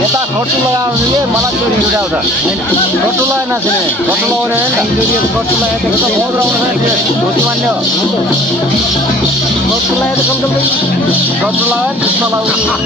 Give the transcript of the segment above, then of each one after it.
यता खट्टु लगाउने मलाई चोरी उठाउँछ खट्टु लगाए नाच्ने खट्टु लगाउने खट्टु लगाएर बहुत राउन्ड धोती मान्ने हो खट्टु लगाएर खट्टु लगाएर कृष्ण लगाउने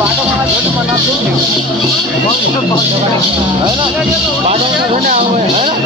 बाटोमा छोटो नाच्छु नि हैन बाटोमा छोड्ने आउँ हैन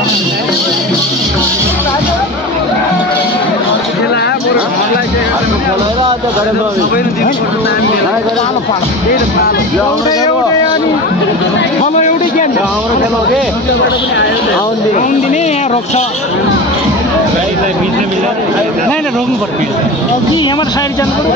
आउँदिने यहाँ रोक्छ नहीं रोक्नु पर्छ कि यहाँबाट साइड जानु पर्छ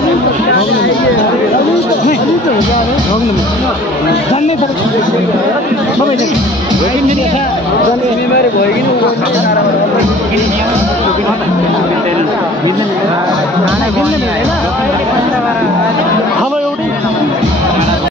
जान्नै पर्छ तपाईँ